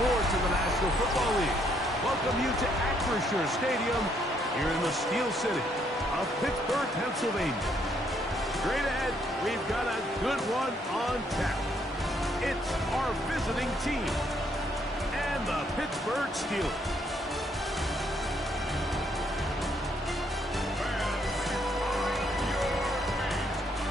sports in the National Football League. Welcome you to Acrisure Stadium here in the Steel City of Pittsburgh, Pennsylvania. Straight ahead, we've got a good one on tap. It's our visiting team and the Pittsburgh Steelers.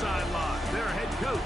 Sideline, their head coach.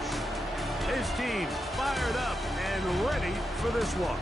His team fired up and ready for this one.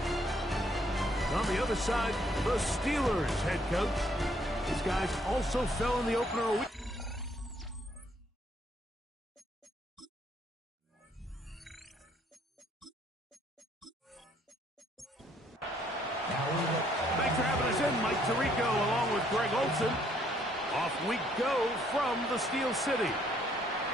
On the other side, the Steelers head coach. These guys also fell in the opener a week. Thanks for having us in, Mike Tirico, along with Greg Olson. Off we go from the Steel City.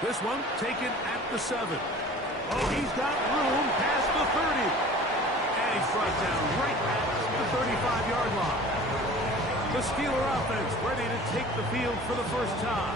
This one taken at the 7. Oh, he's got room past the 30. And he's brought down right at the 35-yard line. The Steeler offense ready to take the field for the first time.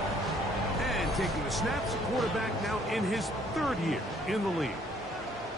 And taking the snaps, quarterback now in his 3rd year in the league.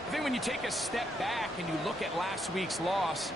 I think when you take a step back and you look at last week's loss,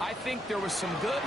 I think there was some good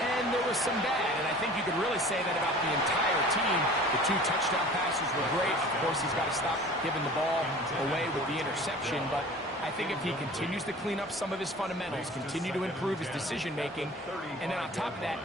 and there was some bad. And I think you could really say that about the entire team. The 2 touchdown passes were great. Of course, he's got to stop giving the ball away with the interception. But I think if he continues to clean up some of his fundamentals, continue to improve his decision-making, and then on top of that,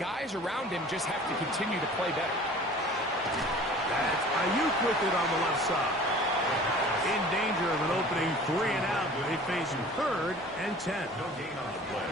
guys around him just have to continue to play better. That's Ayuk with it on the left side. In danger of an opening 3 and out. They face 3rd and 10. No gain on the play.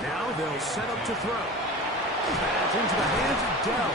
Now they'll set up to throw. That's into the hands of Dell.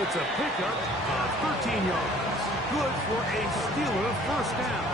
It's a pickup of 13 yards. Good for a Steeler first down.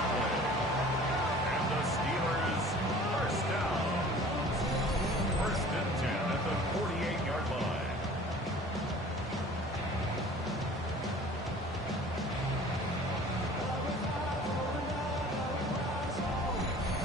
And the Steelers first down. 1st and 10 at the 48-yard line.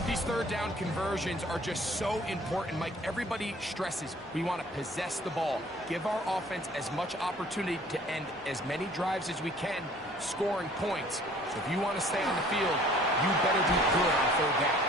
These 3rd down conversions are just so important, Mike. Everybody stresses we want to possess the ball, give our offense as much opportunity to end as many drives as we can, scoring points. So if you want to stay on the field, you better be good on 3rd down.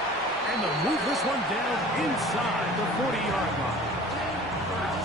And they'll move this one down inside the 40-yard line.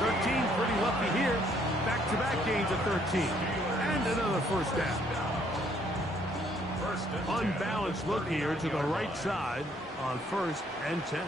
13 pretty lucky here. Back-to-back gains of 13. And another first down. Unbalanced look here to the right side on 1st and 10.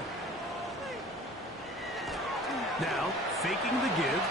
Now, faking the give.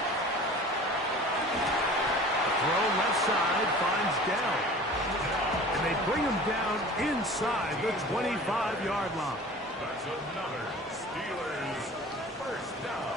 The throw left side finds Dell. And they bring him down inside the 25-yard line. That's another Steelers first down.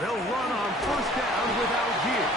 They'll run on 1st down without gear.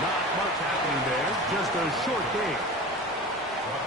Not much happening there, just a short gain.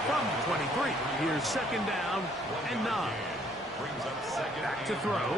From 23, here's 2nd down and 9. Back to throw.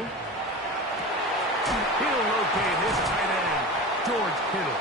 He'll locate his tight end, George Kittle.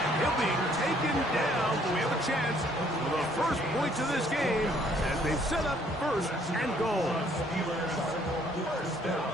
And he'll be taken down. We have a chance for the first points of this game as they set up 1st and goal. First down.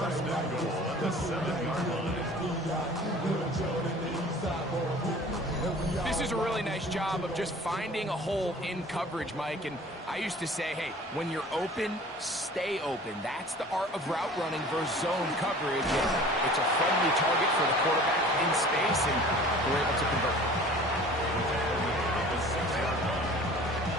First and goal at the 7-yard line. This is a really nice job of just finding a hole in coverage, Mike. And I used to say, hey, when you're open, stay open. That's the art of route running versus zone coverage. And it's a friendly target for the quarterback in space, and we're able to convert.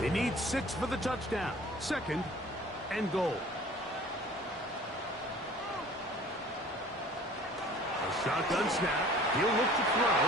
They need 6 for the touchdown. 2nd and goal. Shotgun snap. He'll look to throw.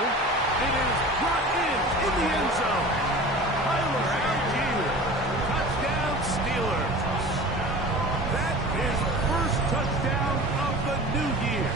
It is brought in the end zone. Tyler Algier. Touchdown Steelers. That is first touchdown of the new year.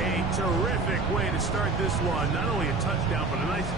A terrific way to start this one. Not only a touchdown, but a nice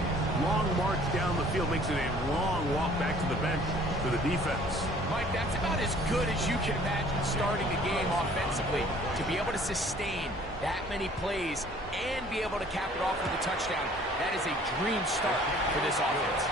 long march down the field. Makes it a long walk back to the bench for the defense. Mike, that's about as good as you can imagine starting a game offensively. To be able to sustain that many plays and be able to cap it off with a touchdown, that is a dream start for this offense.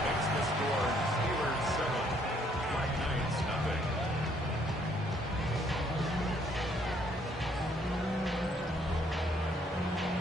Makes the score Steelers 7, Black Knights nothing.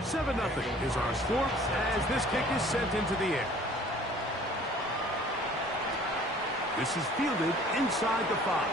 7-0 is our score as this kick is sent into the air. This is fielded inside the 5.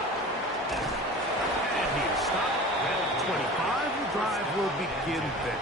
And he is stopped at 25. The drive will begin there.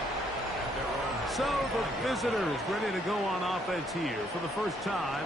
So the visitors ready to go on offense here for the first time,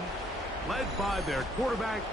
led by their quarterback,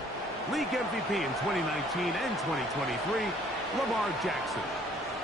league MVP in 2019 and 2023, Lamar Jackson.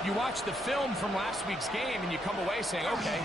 You watch the film from last week's game and you come away saying, okay,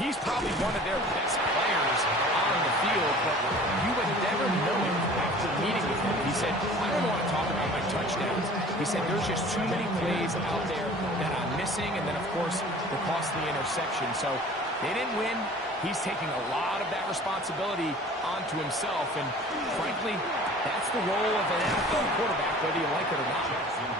he's probably one of their best players on the field, but you would never know it after meeting with him. He said, I don't want to talk about my touchdowns. He said, there's just too many plays out there that I'm missing, and then, of course, the costly interception. So they didn't win. He's taking a lot of that responsibility onto himself, and frankly, that's the role of an NFL quarterback, whether you like it or not.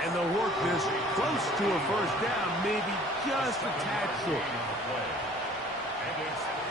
And they'll work this close to a first down, maybe just a tad short.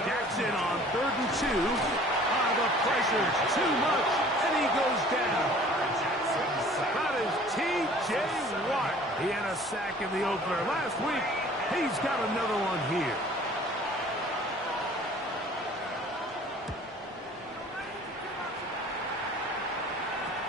Jackson on 3rd and 2. The pressure's too much, and he goes down. That is T.J. Watt. He had a sack in the opener last week. He's got another one here.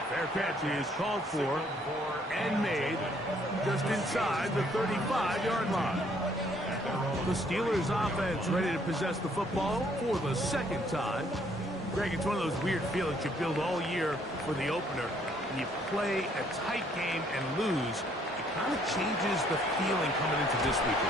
Fair catch is called for and made just inside the 35-yard line. The Steelers offense ready to possess the football for the second time. Greg, it's one of those weird feelings you build all year for the opener. When you play a tight game and lose, it kind of changes the feeling coming into this week.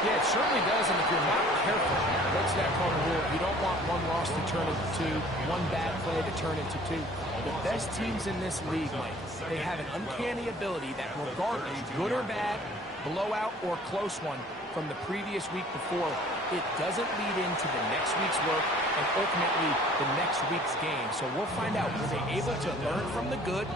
Yeah, it certainly does, and if you're not careful, what's that called rule? You don't want one loss to turn into 2, one bad play to turn into 2. The best teams in this league, Mike, they have an uncanny ability that regardless, good or bad, blowout or close one from the previous week before, it doesn't lead into the next week's work and ultimately the next week's game. So we'll find out, were they able to learn from the good?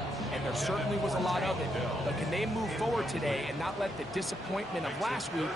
And there certainly was a lot of it. But can they move forward today and not let the disappointment of last week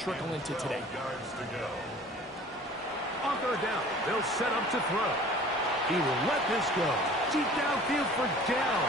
trickle into today? On 3rd down, they'll set up to throw. He will let this go. Deep downfield for Dell.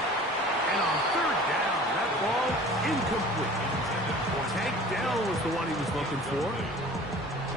And on 3rd down, that ball incomplete. Tank Dell was the one he was looking for.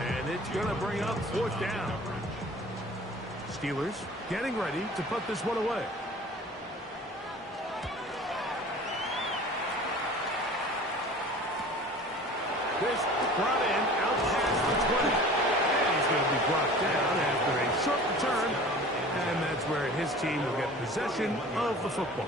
And it's going to bring up 4th down. Steelers getting ready to put this one away. This brought in out past the 20. And he's going to be brought down after a short return. And that's where his team will get possession of the football.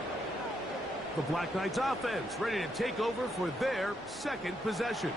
The Black Knights offense ready to take over for their second possession.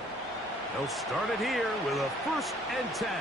They'll start it here with a 1st and 10.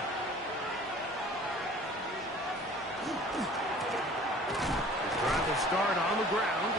His drive will start on the ground.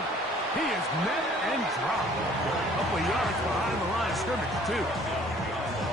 He is met and dropped. A couple of yards behind the line of scrimmage, too.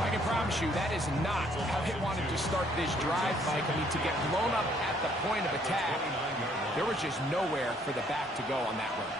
I can promise you that is not how he wanted to start this drive, Mike. I mean, to get blown up at the point of attack, there was just nowhere for the back to go on that run.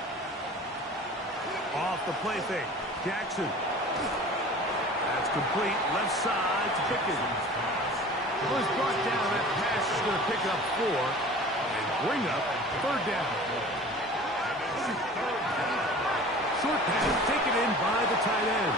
Off the play fake, Jackson. That's complete, left side to Pickens. Well, he's brought down. That pass is going to pick up 4 and bring up 3rd down. Short pass taken in by the tight end.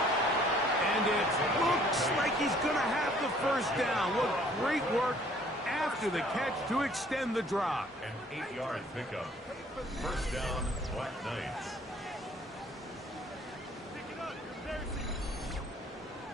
And it looks like he's going to have the 1st down. What great work after the catch to extend the drive. An 8-yard pickup. 1st down, Black Knights.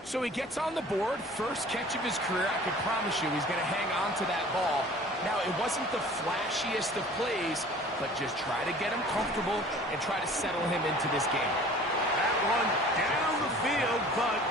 So he gets on the board, first catch of his career. I can promise you he's going to hang on to that ball. Now, it wasn't the flashiest of plays, but just try to get him comfortable and try to settle him into this game. That one down the field, but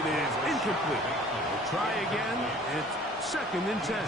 it is incomplete. We'll try again. It's 2nd and 10.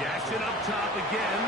Jackson up top again.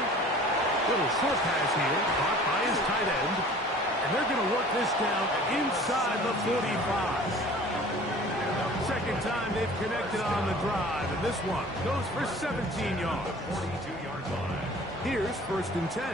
Little short pass here, caught by his tight end. And they're going to work this down inside the 45. Second time they've connected on the drive, and this one goes for 17 yards. 42-yard line. Here's 1st and 10.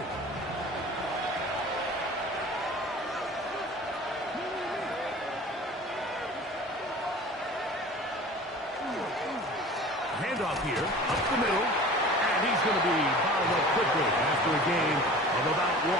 Handoff here, up the middle, and he's going to be bottled up quickly after a gain of about 1.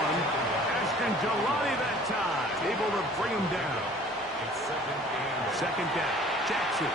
Ashton Jelani that time, able to bring him down. It's 2nd and 2nd down. Jackson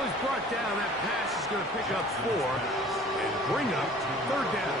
Well, he's brought down. That pass is going to pick up 4 and bring up 3rd down.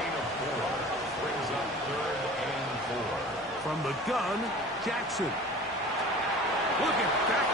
Gain of 4 brings up 3rd and 4. From the gun, Jackson. Look at that.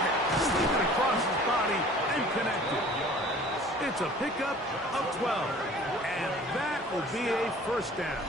Sweeping across his body and connected. It's a pickup of 12. And that will be a 1st down.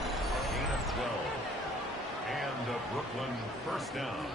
Gain of 12. And a Brooklyn 1st down.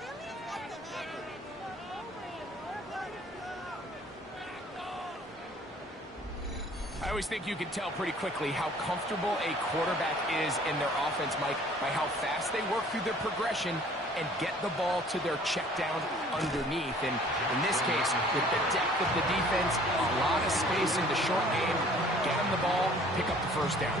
I always think you can tell pretty quickly how comfortable a quarterback is in their offense, Mike, by how fast they work through their progression and get the ball to their check down underneath. And in this case, with the depth of the defense, a lot of space in the short game, get them the ball, pick up the 1st down.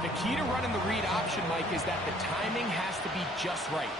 The key to running the read option, Mike, is that the timing has to be just right.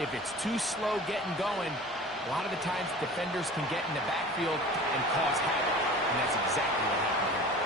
If it's too slow getting going, a lot of the times defenders can get in the backfield and cause havoc. And that's exactly what happened here.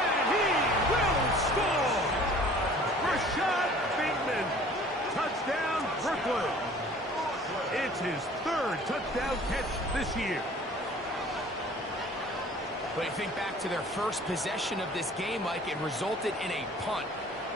And he will score! Rashad Bateman. Touchdown, Brooklyn. It's his 3rd touchdown catch this year. But you think back to their first possession of this game, Mike, it resulted in a punt.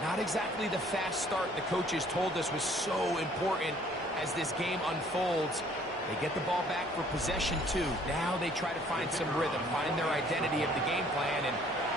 Not exactly the fast start the coaches told us was so important as this game unfolds. They get the ball back for possession 2. Now they try to find some rhythm, find their identity of the game plan, and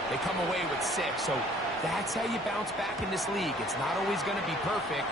they come away with 6. So that's how you bounce back in this league. It's not always going to be perfect.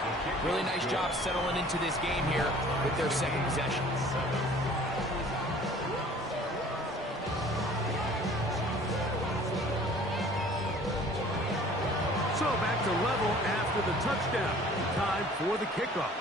Really nice job settling into this game here with their 2nd possession. So back to level after the touchdown. Time for the kickoff.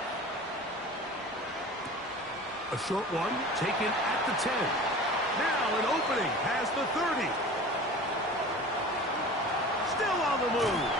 A short one taken at the 10. Now an opening past the 30. Still on the move.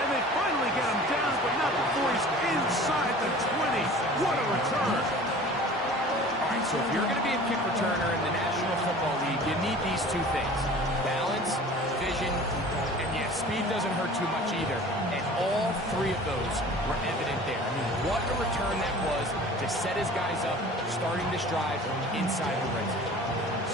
And they finally get him down, but not before he's inside the 20. What a return. All right, so if you're going to be a kick returner in the National Football League, you need these 2 things. Balance, vision, and yes, speed doesn't hurt too much either. And all 3 of those were evident there. I mean, what a return that was to set his guys up, starting this drive inside the red zone.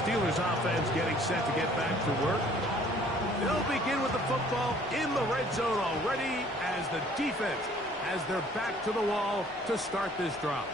Steelers offense getting set to get back to work. They'll begin with the football in the red zone already as the defense has their back to the wall to start this drive.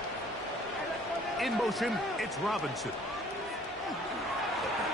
In motion, it's Robinson.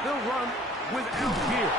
They'll run with Algier.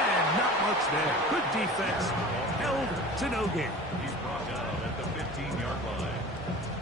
And not much there. Good defense. Held to no gain. He's brought down at the 15-yard line.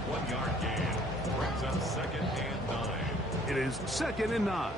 1-yard gain. Brings up 2nd and 9. It is 2nd and 9.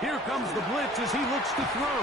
Here comes the blitz as he looks to throw.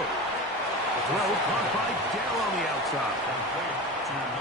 Throw caught by Dell on the outside.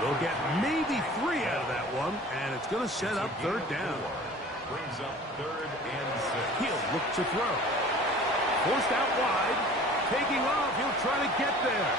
They'll get maybe 3 out of that one, and it's going to set up 3rd down. Brings up 3rd and 6. He'll look to throw. Forced out wide. Taking off. He'll try to get there.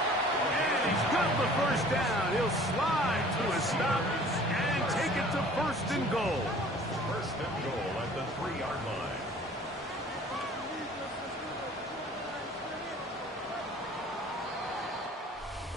And he's got the 1st down. He'll slide to a stop and take it to 1st and goal. 1st and goal at the 3-yard line.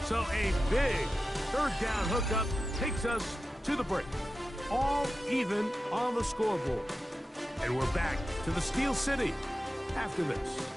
So a big 3rd down hookup takes us to the break. All even on the scoreboard. And we're back to the Steel City after this.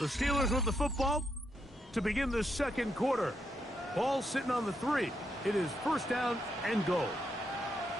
The Steelers with the football to begin the 2nd quarter. Ball sitting on the 3. It is 1st down and goal.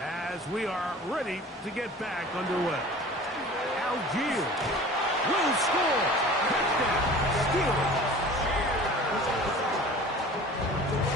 As we are ready to get back underway. Algier will score. Touchdown, Steelers.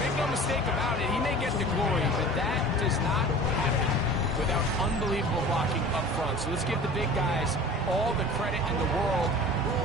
Make no mistake about it, he may get the glory, but that does not happen without unbelievable blocking up front. So let's give the big guys all the credit in the world.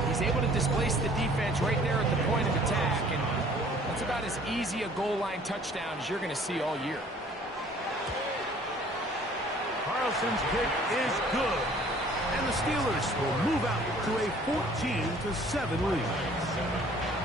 He's able to displace the defense right there at the point of attack, and that's about as easy a goal line touchdown as you're going to see all year. Carlson's kick is good, and the Steelers will move out to a 14-7 lead.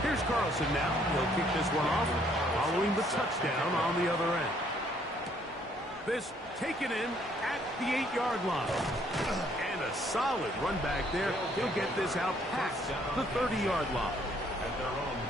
Here's Carlson now. He'll kick this one off following the touchdown on the other end. This taken in at the 8-yard line. And a solid run back there. He'll get this out past the 30-yard line.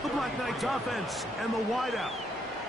The Black Knights offense and the wideout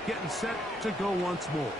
getting set to go once more.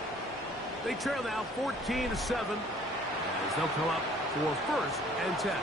They trail now 14-7 as they'll come up for 1st and 10.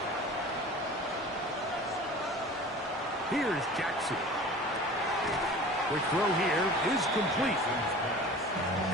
Here's Jackson. The throw here is complete.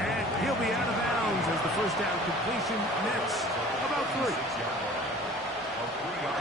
And he'll be out of bounds as the first down completion nets about 3.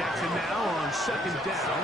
Jackson now on 2nd down.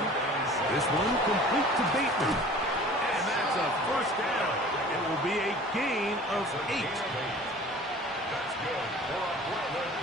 This one complete to Bateman. And that's a first down. It will be a gain of 8. That's good for a Portland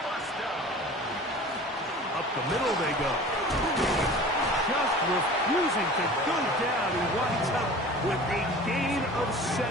first down. Up the middle they go. Just refusing to go down. He winds up with a gain of 7.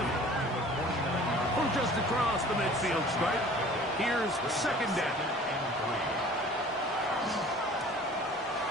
From just across the midfield stripe. Here's 2nd down.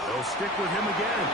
They'll stick with him again.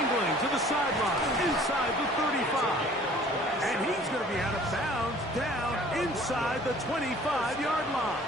Angling to the sideline, inside the 35. And he's going to be out of bounds, down inside the 25-yard line.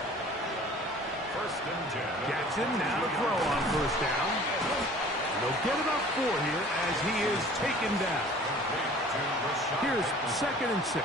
1st and 10. Jackson now to throw on 1st down. They'll get about 4 here as he is taken down. Here's 2nd and 6.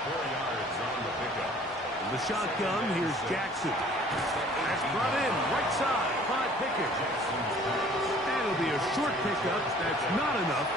4 yards on the pickup. In the shotgun, here's Jackson. That's brought in, right side, by Pickett. And it'll be a short pickup. That's not enough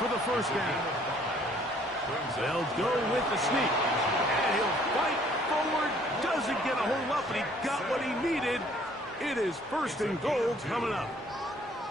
for the first down. They'll go with the sneak. And he'll fight forward. Doesn't get a hold up, but he got what he needed. It is 1st and goal coming up.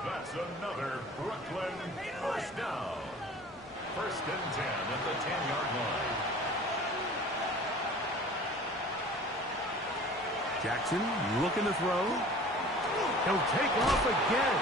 That's another Brooklyn first down. 1st and 10 at the 10-yard line. Jackson looking to throw. He'll take off again.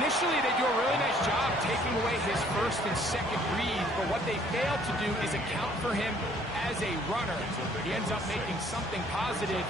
Initially, they do a really nice job taking away his 1st and 2nd read, but what they fail to do is account for him as a runner. He ends up making something positive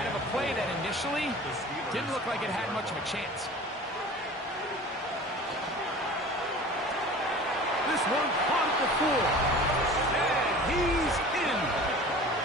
out of a play that initially didn't look like it had much of a chance. This one caught at the 4. And he's in.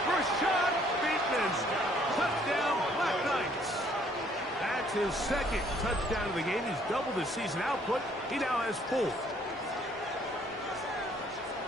Rashad Bateman. Touchdown, Black Knights. That's his 2nd touchdown of the game. He's doubled his season output. He now has 4.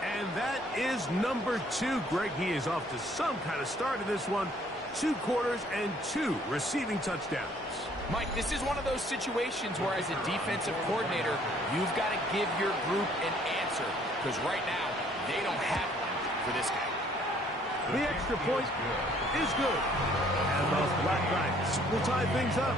And that is number 2. Greg, he is off to some kind of start in this one. 2 quarters and 2 receiving touchdowns. Mike, this is one of those situations where as a defensive coordinator, you've got to give your group an answer. Because right now, they don't have one for this guy. The extra point is good. And the Black Knights will tie things up.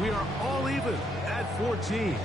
We are all even at 14.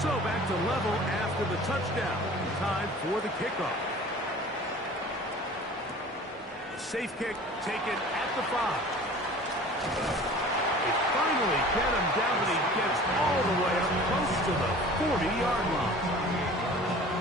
So back to level after the touchdown. Time for the kickoff. Safe kick taken at the 5. They finally get him down, but he gets all the way up close to the 40-yard line.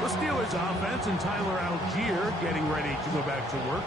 The Steelers offense and Tyler Algier getting ready to go back to work.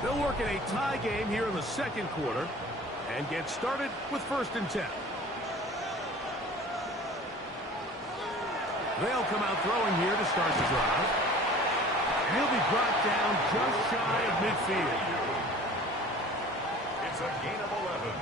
They'll work in a tie game here in the 2nd quarter and get started with 1st and 10. They'll come out throwing here to start the drive. And he'll be brought down just shy of midfield. It's a gain of 11.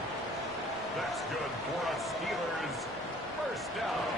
That's good for a Steelers first down.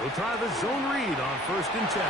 We'll try the zone read on 1st and 10.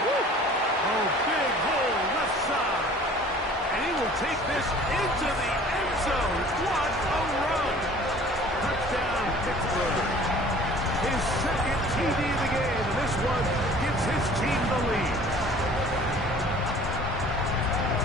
Woo! Oh, big hole left side. And he will take this into the end zone. What a run! Touchdown, Pittsburgh. His 2nd TD of the game, and this one gives his team the lead.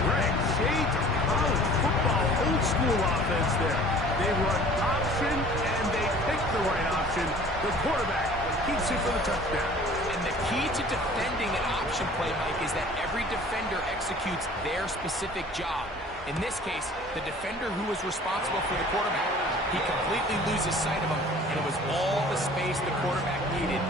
Greg, shades of college football old school offense there. They run option, and they pick the right option. The quarterback keeps it for the touchdown. And the key to defending an option play, Mike, is that every defender executes their specific job. In this case, the defender who was responsible for the quarterback, he completely loses sight of him, and it was all the space the quarterback needed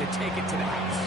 to take it to the house.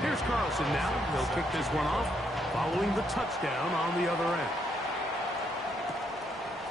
Here's Carlson now. He'll kick this one off, following the touchdown on the other end.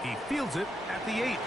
He fields it at the 8.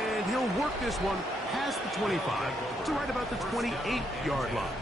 And he'll work this one past the 25 to right about the 28-yard line.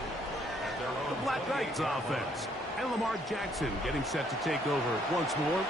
The Black Knights offense. And Lamar Jackson getting set to take over once more.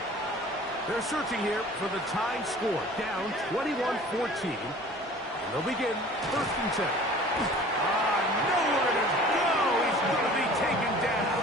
They're searching here for the tying score, down 21-14. And they'll begin 1st and 10. Nowhere to go. He's going to be taken down.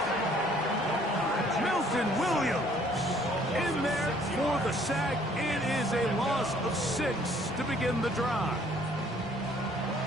Milton Williams in there for the sack. It is a loss of 6 to begin the drive.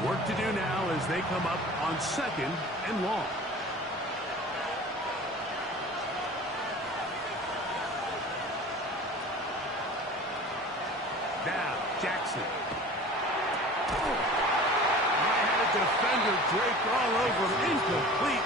Work to do now as they come up on 2nd and long. Now, Jackson. Defender draped all over him. Incomplete.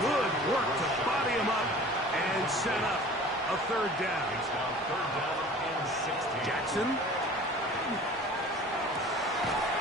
Good work to body him up and set up a 3rd down. Jackson.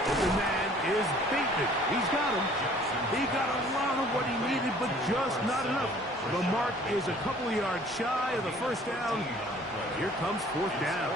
Open man is Bateman. He's got him. He got a lot of what he needed, but just not enough. The mark is a couple of yards shy of the 1st down. Here comes 4th down.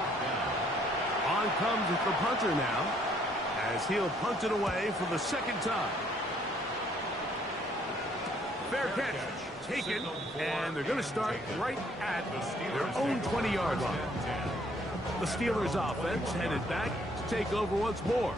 On comes the punter now, as he'll punt it away for the 2nd time. Fair catch taken, and they're going to start right at their own 20-yard line. The Steelers offense headed back to take over once more.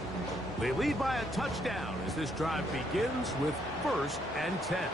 They lead by a touchdown as this drive begins with 1st and 10.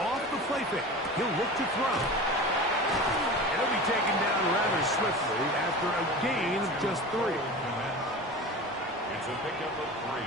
Off the play fake, he'll look to throw. He'll be taken down rather swiftly after a gain of just 3. It's a pickup of 3.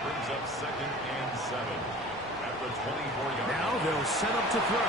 Brings up 2nd and 7. At the 24-yard line. Now they'll set up to throw.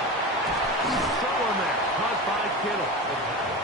Throw on there. Caught by Kittle.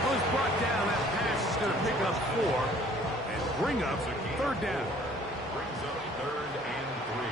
Was brought down. That pass is going to pick up 4 and bring up 3rd down. Brings up 3rd and 3.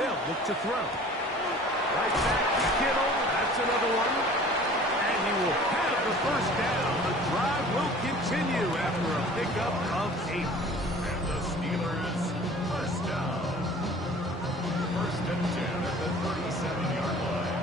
They'll look to throw. Right back to Kittle. That's another one. And he will have the 1st down. The drive will continue after a pickup of 8. And the Steelers, 1st down. 1st and 10 at the 37-yard line.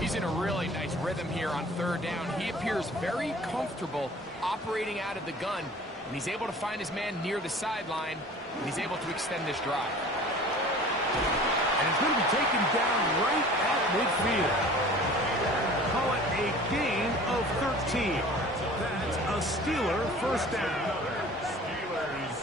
He's in a really nice rhythm here on 3rd down. He appears very comfortable operating out of the gun, and he's able to find his man near the sideline, and he's able to extend this drive. And it's going to be taken down right at midfield. Call it a gain of 13. That's a Steeler 1st down. Steelers,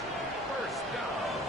1st down.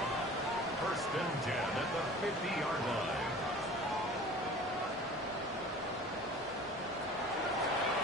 1st and 10 at the 50-yard line.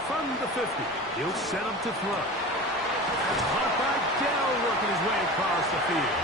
From the 50, he'll set up to throw. Caught by Dell working his way across the field.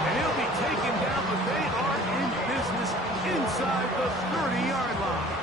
And he'll be taken down, but they are in business inside the 30-yard line.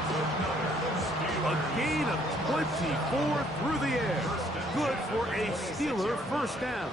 A gain of 24 through the air. Good for a Steeler 1st down.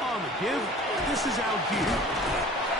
On the give, this is Algier.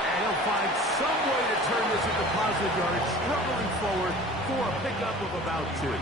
And he'll find some way to turn this into positive yardage, struggling forward for a pickup of about 2.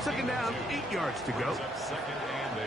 2nd down, 8 yards to go. 2nd and 8.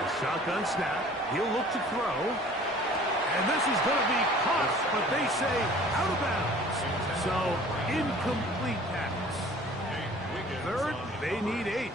A shotgun snap. He'll look to throw. And this is going to be caught, but they say out of bounds. So, incomplete pass. 3rd, they need 8.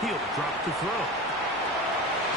He'll drop to throw.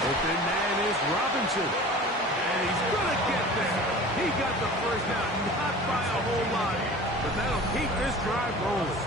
Open man is Robinson. And he's going to get there. He got the 1st down, not by a whole lot. But that'll keep this drive rolling.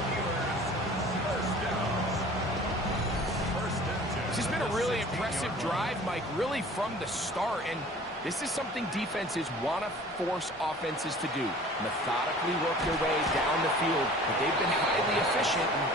This has been a really impressive drive, Mike, really from the start. And this is something defenses want to force offenses to do. Methodically work their way down the field. But they've been highly efficient, and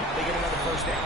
now they get another 1st down.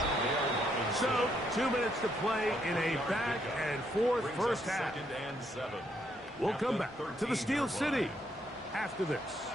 So, 2 minutes to play in a back and forth 1st half. 2nd and 7. We'll come back to the Steel City after this.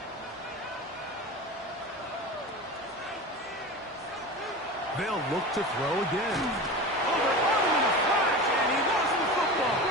They'll look to throw again. Over Autumn in a flash, and he lost the football.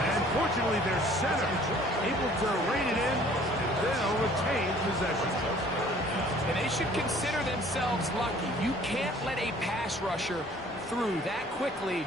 And fortunately, their center able to rein it in, and they'll retain possession. And they should consider themselves lucky. You can't let a pass rusher through that quickly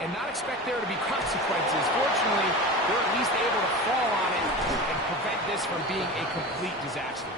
and not expect there to be consequences. Fortunately, they're at least able to fall on it and prevent this from being a complete disaster.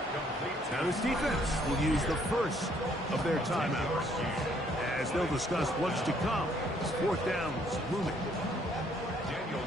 Now this defense will use the first of their timeouts as they'll discuss what's to come. It's fourth down looming.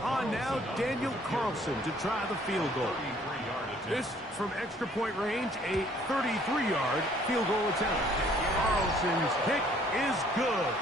On now, Daniel Carlson to try the field goal. This from extra point range, a 33-yard field goal attempt. Carlson's kick is good.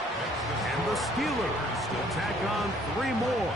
And the Steelers will tack on 3 more,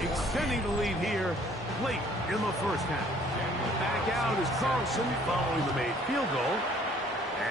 extending the lead here late in the first half. Back out is Carlson following the made field goal.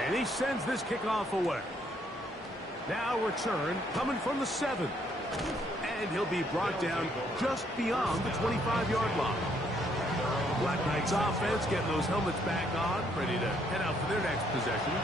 And he sends this kickoff away. Now return coming from the 7. And he'll be brought down just beyond the 25-yard line. Black Knights offense getting those helmets back on, ready to head out for their next possession.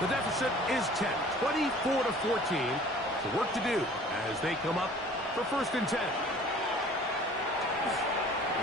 The deficit is 10, 24-14. So work to do as they come up for 1st and 10.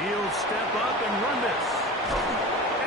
He'll step up and run this.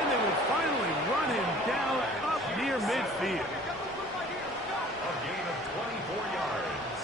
And they will finally run him down up near midfield. A gain of 24 yards.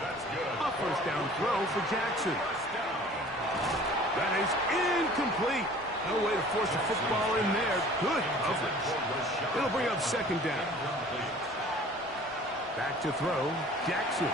That's good. A first down throw for Jackson. That is incomplete. No way to force a football in there. Good coverage. It'll bring up 2nd down. Back to throw. Jackson.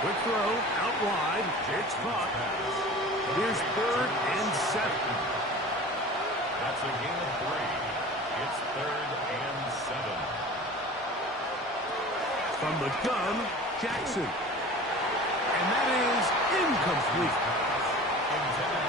Quick throw. Out wide. It's caught. Here's 3rd and 7. That's a gain of 3. It's 3rd and 7. From the gun, Jackson. And that is incomplete.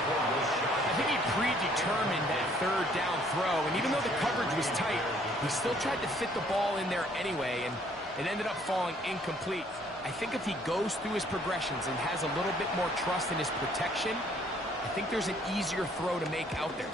I think he predetermined that 3rd down throw, and even though the coverage was tight, he still tried to fit the ball in there anyway, and it ended up falling incomplete. I think if he goes through his progressions and has a little bit more trust in his protection, I think there's an easier throw to make out there.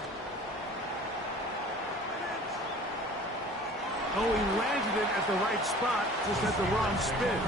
Oh, he landed it at the right spot, just had the wrong spin.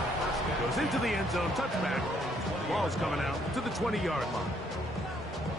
Goes into the end zone, touchback. Ball's coming out to the 20-yard line.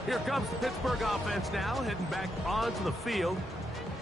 Here comes the Pittsburgh offense now, heading back onto the field.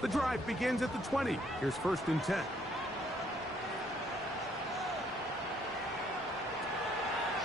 The drive begins at the 20. Here's 1st and 10.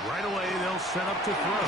Right away, they'll set up to throw.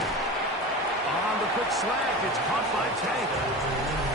On the quick slant, it's caught by Tank.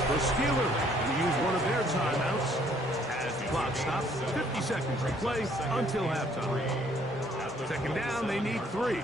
The Steelers will use one of their timeouts as the clock stops. 50 seconds to play until halftime. 2nd down, they need 3.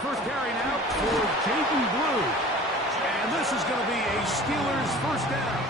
First carry now for Jaden Blue. And this is going to be a Steelers 1st down.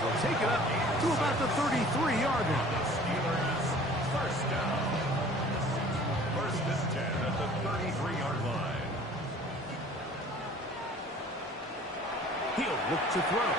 They'll take it up to about the 33-yard line. Steelers 1st down. 1st and 10 at the 33-yard line. He'll look to throw.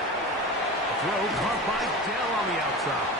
Throw caught by Dell on the outside.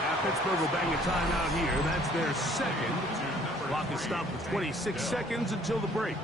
Now Pittsburgh will bang a timeout here. That's their 2nd. Clock is stopped for 26 seconds until the break.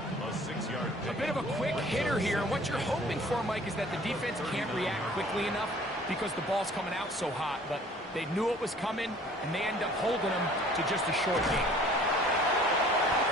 A bit of a quick hitter here. And what you're hoping for, Mike, is that the defense can't react quickly enough because the ball's coming out so hot. But they knew it was coming, and they end up holding them to just a short game.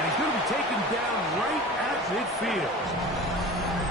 And he's going to be taken down right at midfield.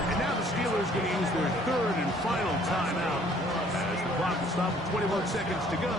And now the Steelers going to use their 3rd and final timeout as the clock will stop with 21 seconds to go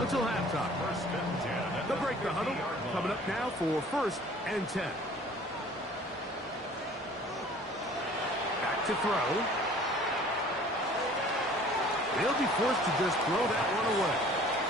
until halftime. They'll break the huddle. Coming up now for 1st and 10. Back to throw. They'll be forced to just throw that one away.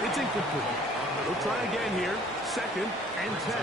It's incomplete. They'll try again here. 2nd and 10.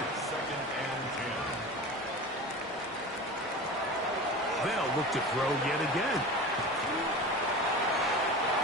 They'll look to throw yet again.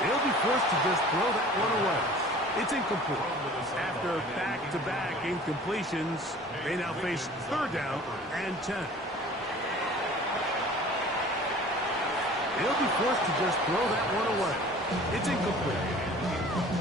They'll be forced to just throw that one away. It's incomplete. After back-to-back incompletions, they now face 3rd down and 10. They'll be forced to just throw that one away. It's incomplete.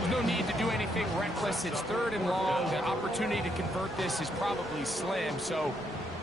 There's no need to do anything reckless. It's 3rd and long. The opportunity to convert this is probably slim, so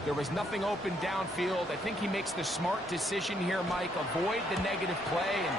there was nothing open downfield. I think he makes the smart decision here, Mike. Avoid the negative play and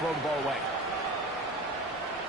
throw the ball away.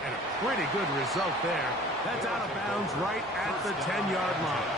And a pretty good result there. That's out of bounds right at the 10-yard line.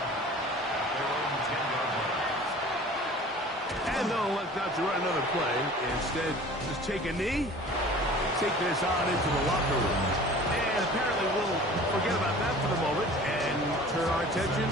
And they'll elect not to run another play. Instead, just take a knee, take this on into the locker room. And apparently we'll forget about that for the moment and turn our attention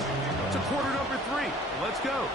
to quarter number 3. Let's go.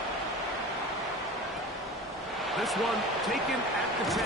This one taken at the 10.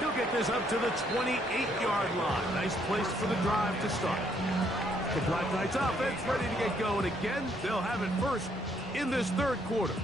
He'll get this up to the 28-yard line. Nice place for the drive to start. The Black Knights offense ready to get going again. They'll have it first in this third quarter.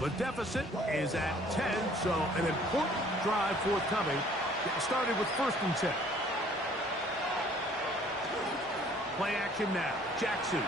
The deficit is at 10, so an important drive forthcoming. Getting started with 1st and 10. Play action now. Jackson.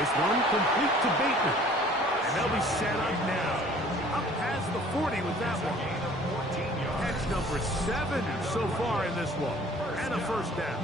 This one complete to Bateman. And they'll be set up now. Up past the 40 with that one. Catch number 7 so far in this one. And a first down.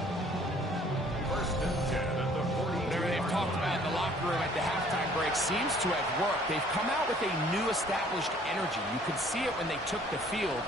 1st and 10 at the 40. Whatever they've talked about in the locker room at the halftime break seems to have worked. They've come out with a new established energy. You could see it when they took the field.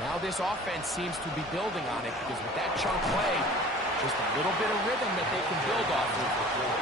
Now this offense seems to be building on it because with that chunk play, just a little bit of rhythm that they can build off of.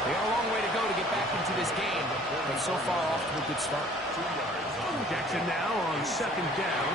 They got a long way to go to get back into this game, but so far off to a good start. Jackson now on 2nd down.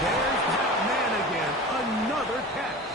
There's that man again. Another catch.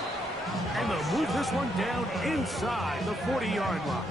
And they'll move this one down inside the 40-yard line.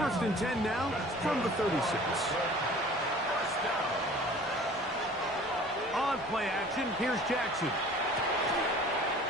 1st and 10 now from the 36. On play action, here's Jackson.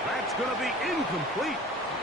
That's going to be incomplete.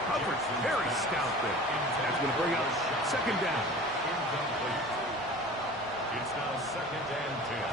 Coverage very stout there. That's going to bring up 2nd down. Incomplete. It's now 2nd and 10.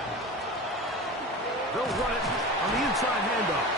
They'll run it on the inside handoff.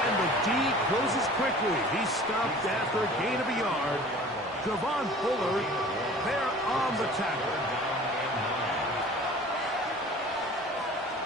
And the D closes quickly. He's stopped after a gain of a yard. Javon Bullard there on the tackle.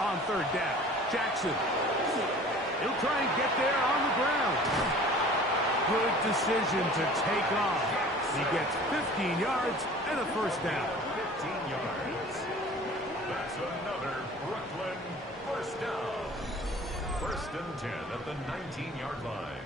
On 3rd down, Jackson. He'll try and get there on the ground. Good decision to take off. He gets 15 yards and a first down. 15 yards. That's another Brooklyn first down. 1st and 10 at the 19-yard line.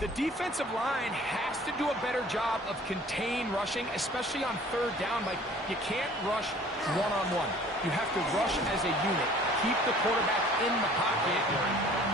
The defensive line has to do a better job of contain rushing, especially on 3rd down. Like, you can't rush one-on-one. You have to rush as a unit. Keep the quarterback in the pocket.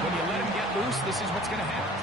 When you let him get loose, this is what's going to happen.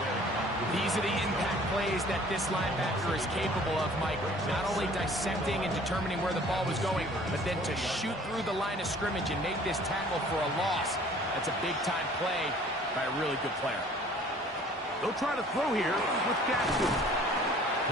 These are the impact plays that this linebacker is capable of, Mike. Not only dissecting and determining where the ball was going, but then to shoot through the line of scrimmage and make this tackle for a loss. That's a big-time play by a really good player. They'll try to throw here with Jackson.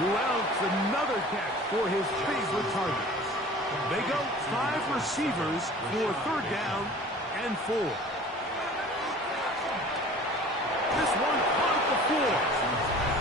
Who else? Another catch for his favorite target. They go 5 receivers for 3rd down and 4. This one caught the 4.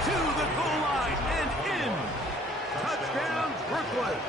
To the goal line and in. Touchdown, Brooklyn.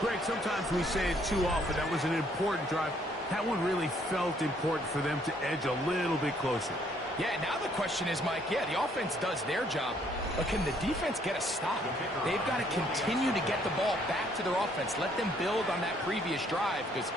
Greg, sometimes we say it too often. That was an important drive. That one really felt important for them to edge a little bit closer. Yeah, now the question is, Mike, yeah, the offense does their job, but can the defense get a stop? They've got to continue to get the ball back to their offense. Let them build on that previous drive because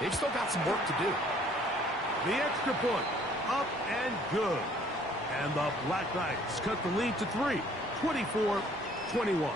they've still got some work to do. The extra point, up and good. And the Black Knights cut the lead to 3, 24-21.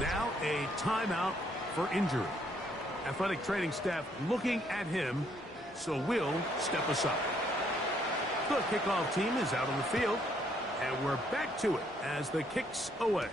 Now a timeout for injury. Athletic training staff looking at him, so we'll step aside. The kickoff team is out on the field, and we're back to it as the kick's away.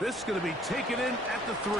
This is going to be taken in at the 3.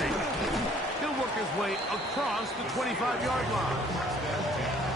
He'll work his way across the 25-yard line.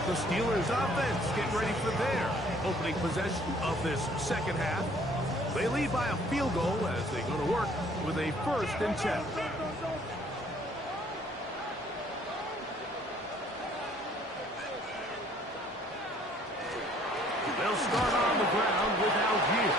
The Steelers offense getting ready for their opening possession of this second half. They lead by a field goal as they go to work with a 1st and 10. They'll start on the ground with Algier.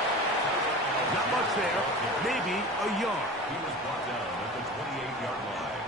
Not much there, maybe a yard. He was brought down at the 28-yard line.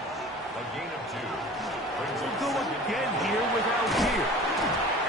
A gain of 2. We'll go again here with Algier.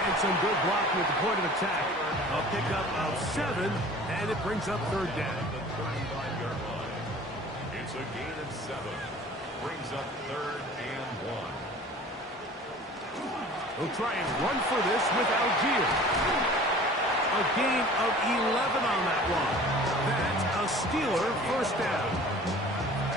And some good blocking at the point of attack. A pickup of 7, and it brings up 3rd down. The 35-yard line. It's a gain of 7. Brings up 3rd and 1. They'll try and run for this with Algier. A gain of 11 on that one. That's a a Steeler first down.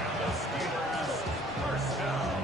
And the Steelers first down.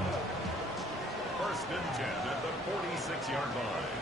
First and 10 at the 46-yard line.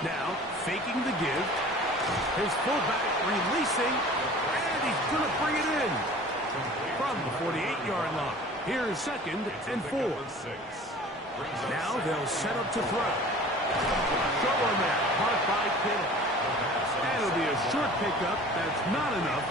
Now, faking the give. His fullback releasing, and he's going to bring it in. From the 48-yard line. Here's second and 4. Now they'll set up to throw. Throw on that, caught by Kittle. And it'll be a short pickup. That's not enough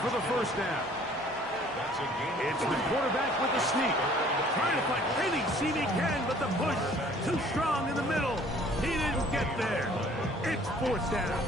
for the first down. It's the quarterback with the sneak. Trying to find any seam he can, but the push too strong in the middle. He didn't get there. It's fourth down.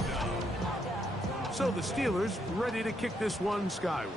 So the Steelers ready to kick this one skyward.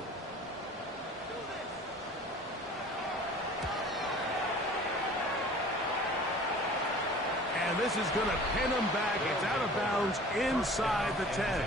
And this is going to pin him back. It's out of bounds inside the 10.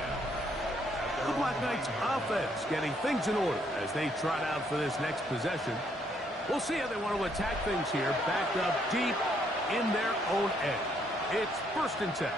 The Black Knights offense getting things in order as they trot out for this next possession. We'll see how they want to attack things here, backed up deep in their own end. It's first and 10.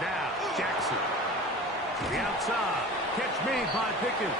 Now, Jackson. To the outside. Catch made by Pickens.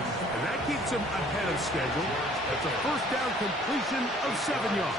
And that keeps him ahead of schedule. It's a first down completion of 7 yards.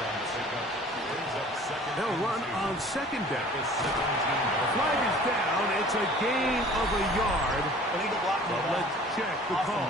They'll run on second down. The flag is down. It's a gain of a yard. But let's check the call.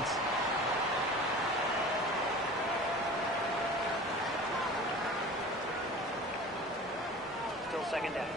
Still second down.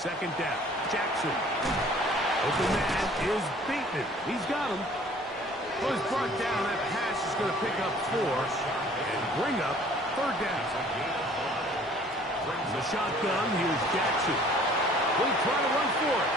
Second down. Jackson. Open man is Bateman. He's got him. Was brought down. That pass is going to pick up 4 and bring up third down. The shotgun. Here's Jackson. Will try to run for it.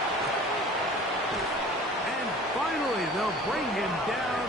And finally, they'll bring him down,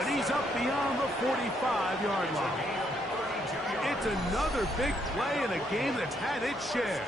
but he's up beyond the 45-yard line. It's another big play in a game that's had its share.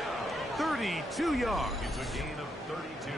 32 yards. It's a gain of 32.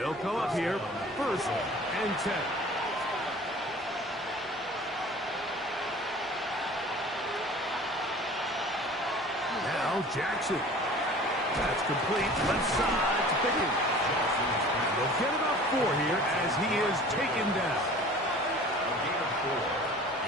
They'll come up here, first and 10. Now Jackson. That's complete. Left side to Pickens. They'll get about 4 here as he is taken down. A gain of 4.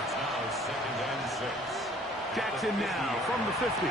It's now second and 6. Jackson now from the 50.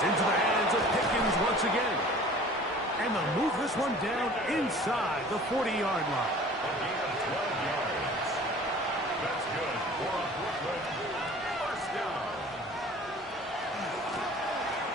Into the hands of Pickens once again. And they'll move this one down inside the 40-yard line. A gain of 12 yards. That's good for a Brooklyn first down.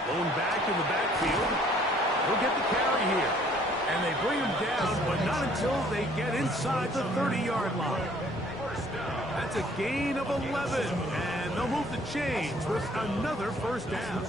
Blown back in the backfield. He'll get the carry here. And they bring him down, but not until they get inside the 30-yard line. That's a gain of 11. And they'll move the chains with another first down.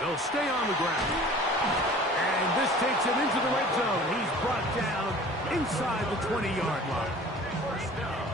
They'll stay on the ground. And this takes him into the red zone. He's brought down inside the 20-yard line.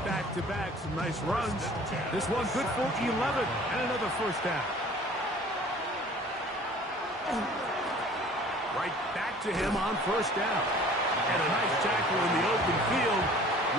Back-to-back, some nice runs. This one good for 11 and another first down. Right back to him on first down. And a nice tackle in the open field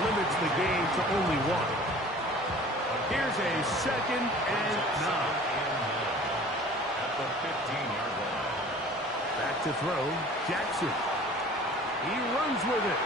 limits the game to only 1. Here's a second and 9. The 15-yard line. Back to throw, Jackson. He runs with it.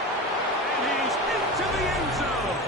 And he's into the end zone.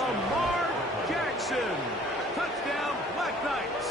Lamar Jackson. Touchdown, Black Knights.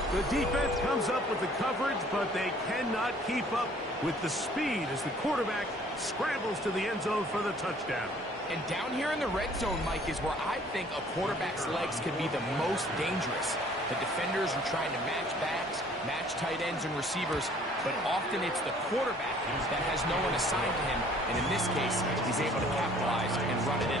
The defense comes up with the coverage, but they cannot keep up with the speed as the quarterback scrambles to the end zone for the touchdown. And down here in the red zone, Mike, is where I think a quarterback's legs can be the most dangerous. The defenders are trying to match backs, match tight ends and receivers, but often it's the quarterback that has no one assigned to him, and in this case, he's able to capitalize and run it in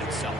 himself.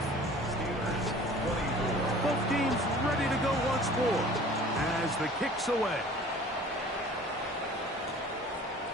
Both teams ready to go once more as the kick's away.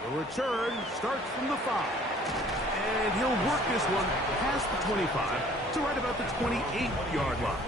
The return starts from the 5. And he'll work this one past the 25 to right about the 28-yard line.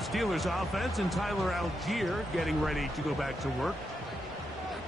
Steelers offense and Tyler Algier getting ready to go back to work.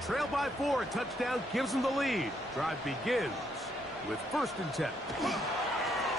Trail by 4, touchdown gives them the lead. Drive begins with 1st and 10.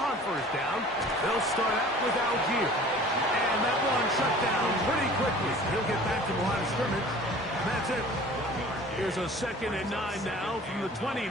On 1st down, they'll start out with Algier. And that one shut down pretty quickly. He'll get back to the line of scrimmage. And that's it. Here's a 2nd and 9 now from the 29.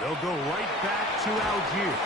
They'll go right back to Algier.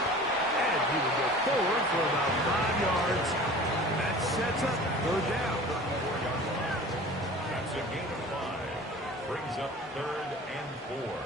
And he will go forward for about 5 yards. That sets up 3rd down. That's a gain of 5. Brings up 3rd and 4.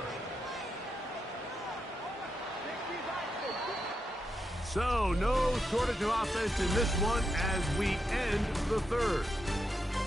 So, no shortage of offense in this one as we end the 3rd.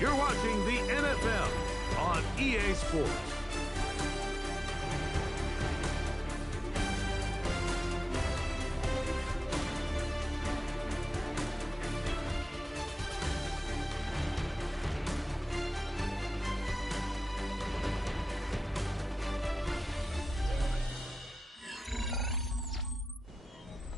You're watching the NFL on EA Sports.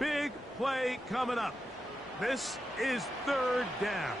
Big play coming up. This is 3rd down.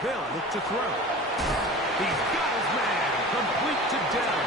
They'll look to throw. He's got his man. Complete to Dell.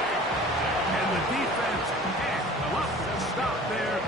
And the defense can't come up with a stop there.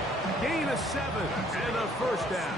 Gain of 7 and a 1st down.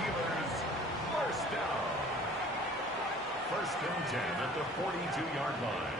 First down. 1st and 10 at the 42-yard line.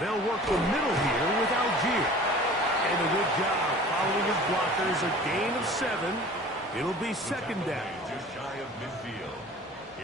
They'll work the middle here with Algier. And a good job following his blockers. A gain of 7. It'll be 2nd down. Just shy of midfield.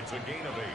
It's a gain of 8.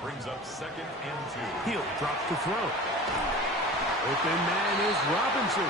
Brings up 2nd and 2. He'll drop to throw. Open man is Robinson.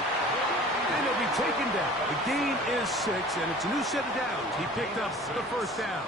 And he'll be taken down. The gain is 6, and it's a new set of downs. He picked up the 1st down.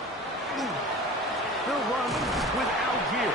They'll run with Algier.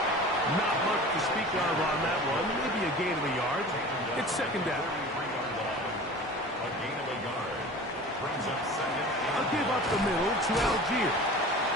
Not much to speak of on that one. Maybe a gain of a yard. It's 2nd down. A gain of a yard. Brings up 2nd. I'll give up the middle to Algier.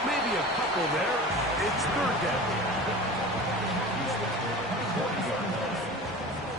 Maybe a couple there. It's 3rd down.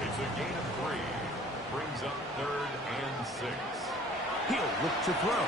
It's a gain of 3. Brings up 3rd and 6. He'll look to throw.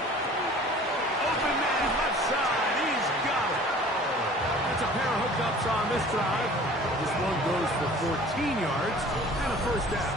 Open man left side. He's got it. That's a pair of hookups on this drive. This one goes for 14 yards and a 1st down.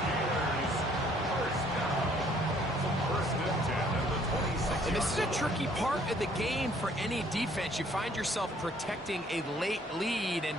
And this is a tricky part of the game for any defense. You find yourself protecting a late lead, and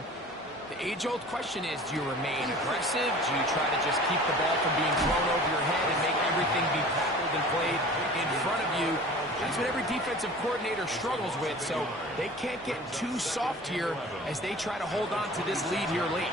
the age-old question is, do you remain aggressive? Do you try to just keep the ball from being thrown over your head and make everything be tackled and played in front of you? That's what every defensive coordinator struggles with, so they can't get too soft here as they try to hold on to this lead here late.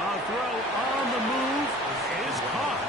A throw on the move is caught.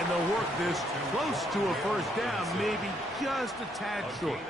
And they'll work this close to a 1st down, maybe just a tad short.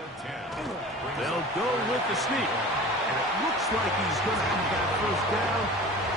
They'll go with the sneak. And it looks like he's going to have that 1st down.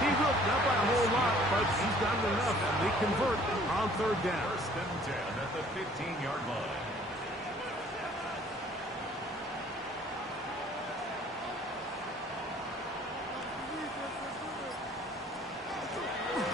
He will, not by a whole lot, but he's done enough. And they convert on 3rd down. 1st and 10 at the 15-yard line.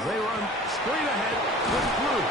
They run straight ahead with Blue.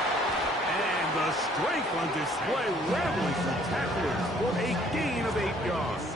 And the strength on display, rambling some tacklers for a gain of 8 yards.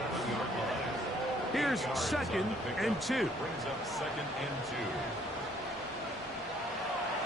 Here's 2nd and 2. Brings up 2nd and 2.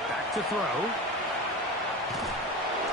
Back to throw.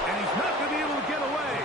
And he's not going to be able to get away.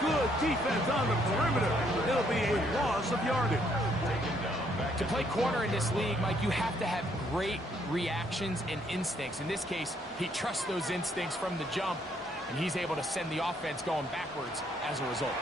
Good defense on the perimeter. It'll be a loss of yardage. To play corner in this league, Mike, you have to have great reactions and instincts. In this case, he trusts those instincts from the jump, and he's able to send the offense going backwards as a result.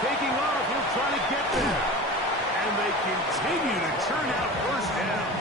Taking off, he'll try to get there. And they continue to churn out 1st down.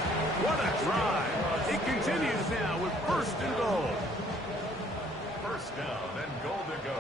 What a drive. It continues now with 1st and goal. 1st down and goal to go.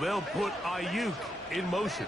They'll put Ayuk in motion.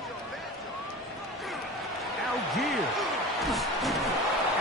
Algier.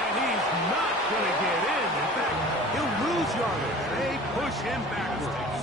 And he's not going to get in. In fact, he'll lose yardage. They push him backwards.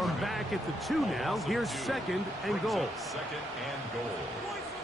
From back at the 2 now, here's second and goal. Second and goal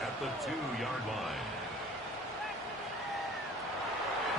at the 2-yard line.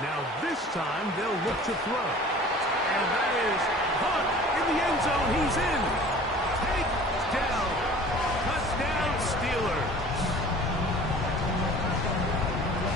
Now this time they'll look to throw. And that is Hunt in the end zone. He's in. Takedown. Touchdown Steelers.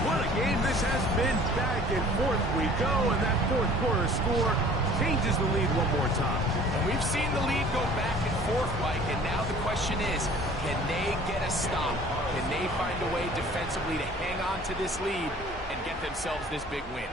What a game this has been. Back and forth we go, and that fourth quarter score changes the lead one more time. And we've seen the lead go back and forth, Mike, and now the question is, can they get a stop? Can they find a way defensively to hang on to this lead and get themselves this big win?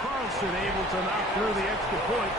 Carlson able to knock through the extra point,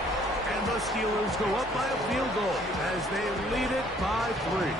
and the Steelers go up by a field goal as they lead it by 3.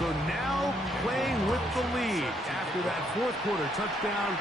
So now playing with the lead after that fourth quarter touchdown,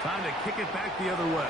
time to kick it back the other way.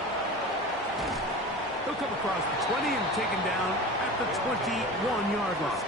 He'll come across the 20 and taken down at the 21-yard line.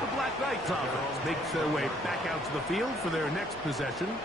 The Black Knights offense makes their way back out to the field for their next possession.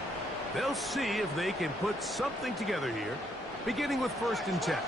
They'll see if they can put something together here, beginning with 1st and 10.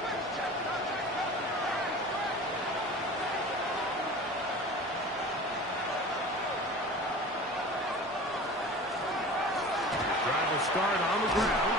Drive will start on the ground.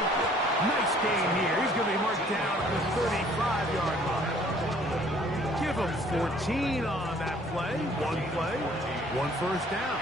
Nice gain here. He's going to be marked down at the 35-yard line. Give him 14 on that play. One first down.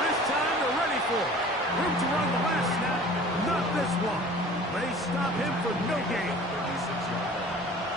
This time they're ready for it. Room to run the last snap. Not this one. They stop him for no gain.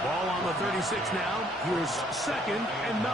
Ball on the 36 now. Here's 2nd and 9.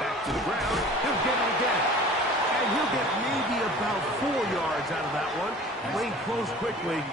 Back to the ground. He'll get it again. And he'll get maybe about 4 yards out of that one. Lane closed quickly.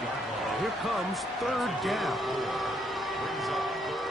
Here comes 3rd down.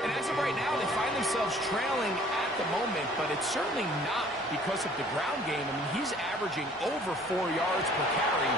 And as of right now, they find themselves trailing at the moment, but it's certainly not because of the ground game. I mean, he's averaging over 4 yards per carry.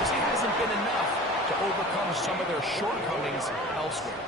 Just hasn't been enough to overcome some of their shortcomings elsewhere.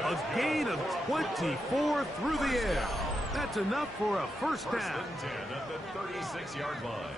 A gain of 24 through the air. That's enough for a first down. 1st and 10 at the 36-yard line.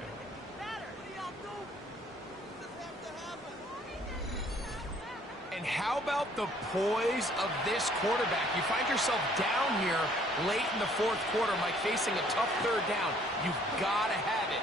And how about the poise of this quarterback? You find yourself down here late in the fourth quarter, Mike, facing a tough 3rd down. You've got to have it.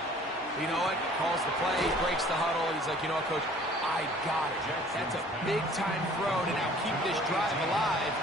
You know what? Calls the play, breaks the huddle. He's like, you know what, Coach? I got it. That's a big-time throw to now keep this drive alive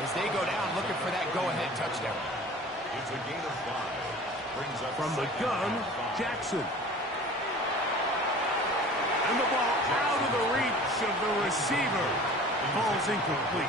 as they go down looking for that go-ahead touchdown. It's a gain of 5. Brings up From the gun, Jackson. And the ball out of the reach of the receiver. Ball's incomplete.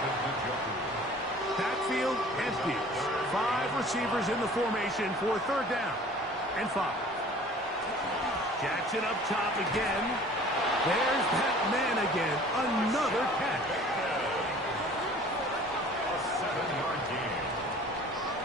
Backfield empties. 5 receivers in the formation for 3rd down and 5. Jackson up top again. There's that man again. Another catch. a 7-yard gain.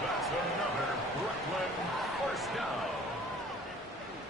That's another Brooklyn first down.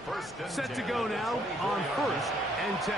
First and Set to 10 go at the now on 24-yard 1st and 10.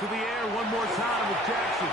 To the air one more time with Jackson.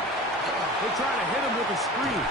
They'll try to hit him with a screen.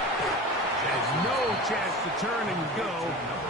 Has no chance to turn and go.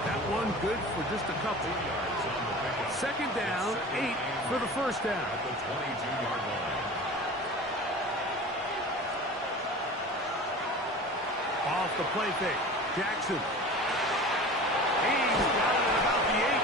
That one good for just a couple. 2nd down, 8 for the first down. At the 22-yard line. Off the play fake. Jackson. He's got it at about the 8.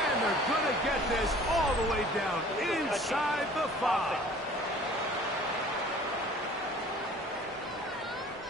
And they're going to get this all the way down inside the 5.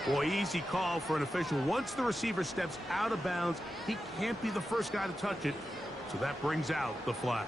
Boy, easy call for an official. Once the receiver steps out of bounds, he can't be the first guy to touch it. So that brings out the flag.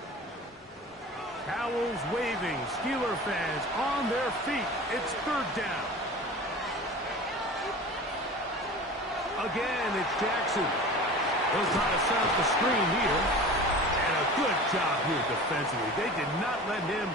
Towels waving. Steeler fans on their feet. It's 3rd down. Again, it's Jackson. They'll try to set up the screen here. And a good job here defensively. They did not let him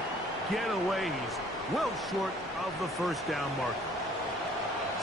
get away. He's well short of the first down marker.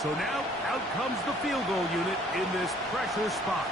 So now, out comes the field goal unit in this pressure spot.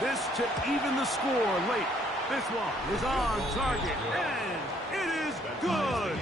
This to even the score late. This one is on target, and it is good.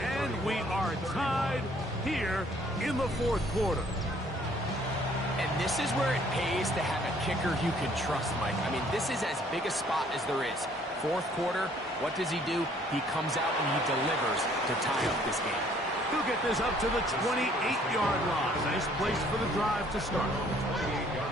And we are tied here in the fourth quarter. And this is where it pays to have a kicker you can trust, Mike. I mean, this is as big a spot as there is. Fourth quarter, What does he do? He comes out and he delivers to tie up this game. He'll get this up to the 28-yard line. Nice place for the drive to start.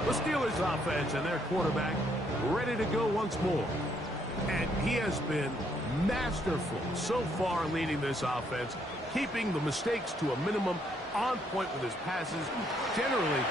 The Steelers offense and their quarterback ready to go once more. And he has been masterful so far leading this offense, keeping the mistakes to a minimum, on point with his passes, generally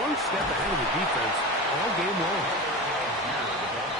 one step ahead of the defense all game long.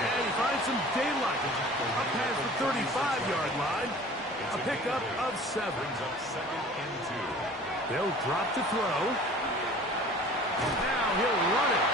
And he finds some daylight up past the 35-yard line. A pickup of 7. They'll drop to throw. Now he'll run it.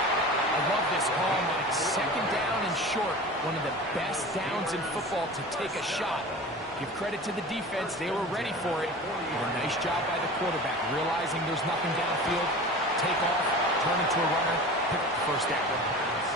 I love this call, Mike. Second down and short. One of the best downs in football to take a shot. Give credit to the defense. They were ready for it. Did a nice job by the quarterback, realizing there's nothing downfield. Take off, turn into a runner, pick up the first down.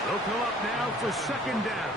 They'll come up now for second down.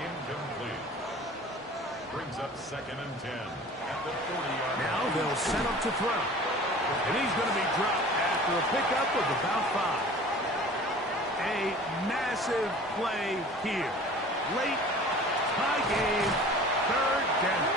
Incomplete. Brings up 2nd and 10 at the 40-yard line. Now they'll set up to throw. And he's going to be dropped after a pickup of about 5. A massive play here. Late, tie game, third down.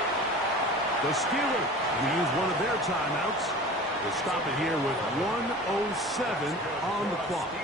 The Steelers will use one of their timeouts. They'll stop it here with 1:07 on the clock.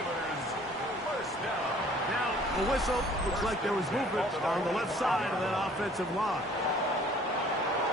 Now, a whistle. Looks like there was movement on the left side of that offensive line.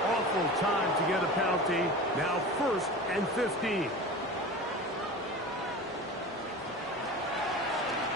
Awful time to get a penalty. Now 1st and 15.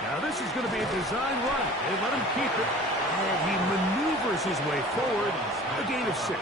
Now this is going to be a design run. They let him keep it. And he maneuvers his way forward. A gain of 6. A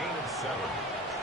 gain of 7.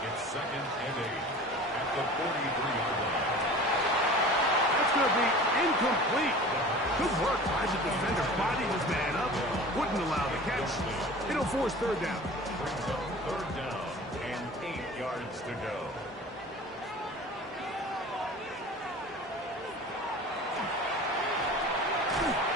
It's 2nd and 8 at the 43-yard line. That's going to be incomplete. Good work by the defender. Bodied his man up. Wouldn't allow the catch. It'll force third down. Brings up 3rd down and 8 yards to go.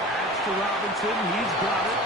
That's to Robinson. He's got it.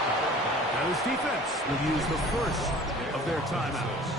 Now his defense will use the first of their timeouts.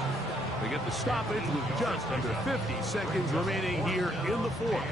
They get the stoppage with just under 50 seconds remaining here in the 4th.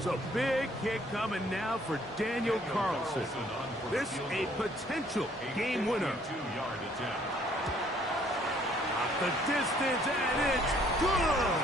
So big kick coming now for Daniel Carlson. This a potential game winner. Up the distance, and it's good.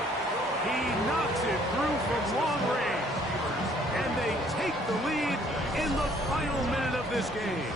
He knocks it through from long range. And they take the lead in the final minute of this game.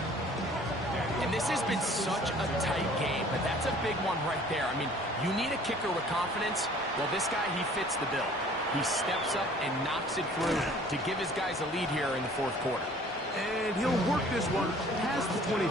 And this has been such a tight game, but that's a big one right there. I mean, you need a kicker with confidence. Well, this guy, he fits the bill. He steps up and knocks it through to give his guys a lead here in the 4th quarter. And he'll work this one past the 25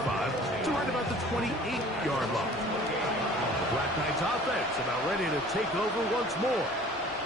to right about the 28-yard line. The Black Knights offense about ready to take over once more.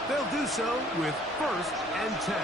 They'll do so with 1st and 10.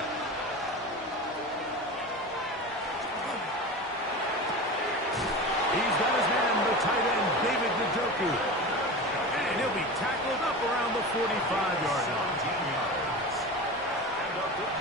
He's got his man, the tight end, David Njoku. And he'll be tackled up around the 45-yard line.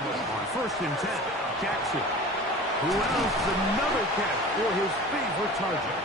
On 1st and 10, Jackson, who allows another catch for his favorite target.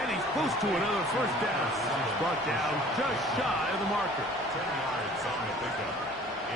And he's close to another first down. He's brought down just shy of the marker. 10 yards on the pickup.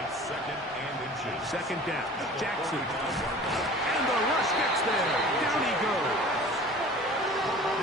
It's 2nd and inches. 2nd down, Jackson. And the rush gets there. Down he goes.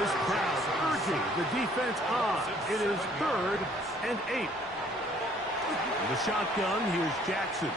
This crowd urging the defense on. It is 3rd and 8. In the shotgun, here's Jackson.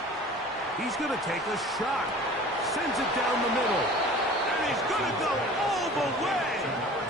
He's going to take a shot. Sends it down the middle. And he's going to go all the way.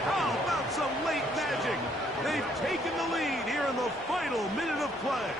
How about some late magic? They've taken the lead here in the final minute of play.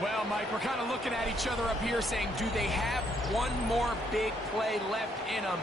Well, Mike, we're kind of looking at each other up here saying, do they have one more big play left in them?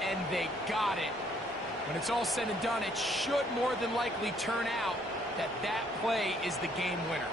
And they got it. When it's all said and done, it should more than likely turn out that that play is the game winner.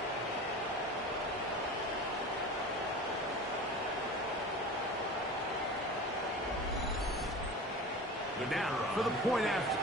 Now for the point after.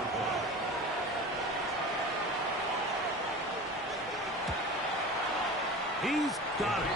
He's got it.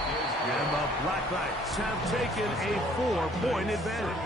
And the Black Knights have taken a 4-point advantage.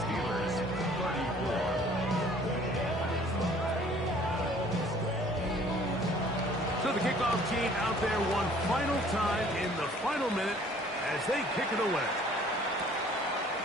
Steelers 34. So the kickoff team out there one final time in the final minute as they kick it away.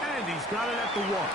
And he's got it at the 1.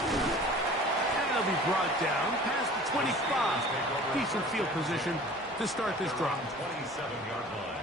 And he'll be brought down past the 25. Decent field position to start this drive. 27-yard line.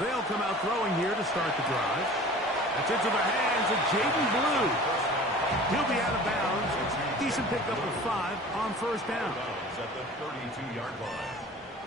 They'll come out throwing here to start the drive. That's into the hands of Jaden Blue. He'll be out of bounds. Decent pickup of 5 on first down. At the 32-yard line.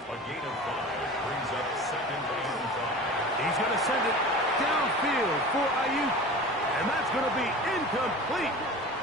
A gain of 5 brings up second down and 5. He's going to send it downfield for Ayuk. And that's going to be incomplete.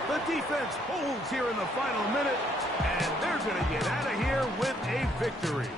The defense holds here in the final minute. And they're going to get out of here with a victory.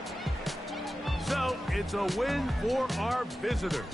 So it's a win for our visitors.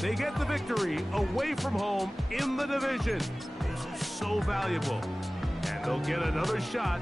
They get the victory away from home in the division. This is so valuable. And they'll get another shot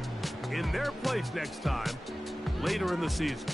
in their place next time later in the season.